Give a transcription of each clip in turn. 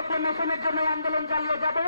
প্রোক্লেমেশনের জন্য আন্দোলন চালিয়ে যাব।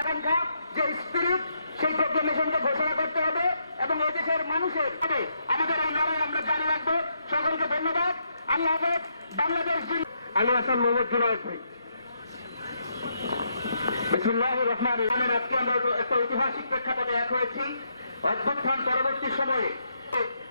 এখানকার যে স্পিরিট সেই প্রোক্লেমেশনকে ঘোষণা করতে হবে এবং এদেশের মানুষের হবে আমাদের এই লড়াই আমরা জারি রাখবো। সকলকে ধন্যবাদ। আল্লাহ হাফেজ। বাংলাদেশ আলী হাসান মোহাম্মদ জুনায়েদ ভাই। বিসমিল্লাহির রহমানির রহিম। আজকে আমরা একটা ঐতিহাসিক প্রেক্ষাপটে এক হয়েছি। অভ্যুত্থান পরবর্তী সময়ে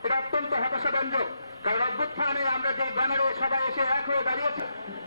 এটা অত্যন্ত হতাশাব্যঞ্জক, কারণ অভ্যুত্থানে আমরা যে ব্যানারে সবাই এসে এক হয়ে দাঁড়িয়েছি।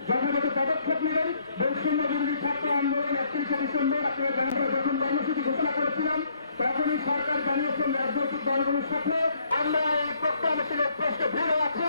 জনগত পদক্ষেপ নেবেন। বৈষম্য বিরোধী ছাত্র আন্দোলন 31শে ডিসেম্বর আপনারা যখন কর্মসূচি ঘোষণা করেছিলাম তখনই সরকার জানিয়েছেন রাজনৈতিক দলগুলোর সাথে আমরা এই প্রোক্লেমেশনের প্রশ্নে ভিড় আছি।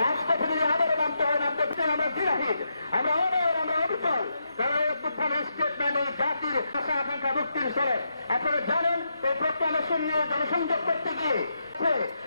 রাজপথে যদি আবারও নামতে হয় নামতে আমরা বিরাহীন, আমরা অনর, আমরা অবিচল। কারণ অভ্যুত্থানের স্টেটমেন্ট এই জাতির আশা আকাঙ্ক্ষা মুক্তির স্তরে আপনারা জানেন এই প্রোক্লেমেশন নিয়ে জনসংযোগ করতে গিয়ে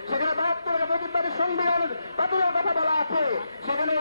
সেখানে 72 মজুমদারের সংবিধানের বাতিলের কথা বলা আছে। সেখানে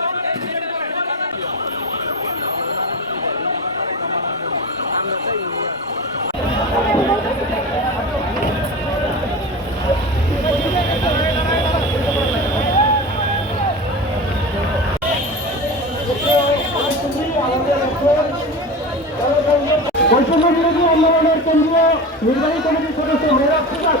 বৈষম্য বিরোধী আন্দোলনের কেন্দ্রীয় নির্বাহী কমিটির সদস্য মেহরাব সিরাজ।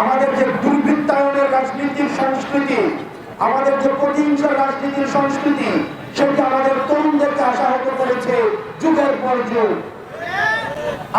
আমাদের যে দুর্বৃত্তায়নের রাজনীতির সংস্কৃতি, আমাদের যে প্রতিহিংসা রাজনীতির সংস্কৃতি, সেটা আমাদের তরুণদেরকে আশাহত করেছে যুগের পর যুগ।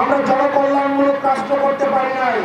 আমরা জনকল্যাণমূলক রাষ্ট্র করতে পারি নাই,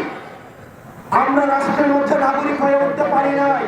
আমরা রাষ্ট্রের মধ্যে নাগরিক হয়ে উঠতে পারি নাই।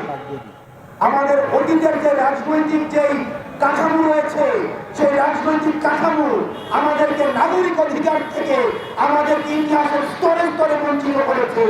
আমাদের অতীতের যে রাজনৈতিক যেই কাঠামো রয়েছে সেই রাজনৈতিক কাঠামো আমাদেরকে নাগরিক অধিকার থেকে আমাদেরকে ইতিহাসের স্তরে স্তরে বঞ্চিত করেছে।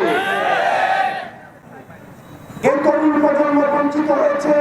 এই তরুণ প্রজন্ম বঞ্চিত হয়েছে।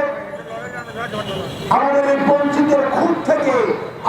আমাদের এই বঞ্চিতের খুঁত থেকে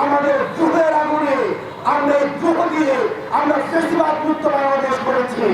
আমাদের যুগের আগুনে আমরা এই যুগ দিয়ে আমরা ফেসিবাদ মুক্ত বাংলাদেশ করেছি।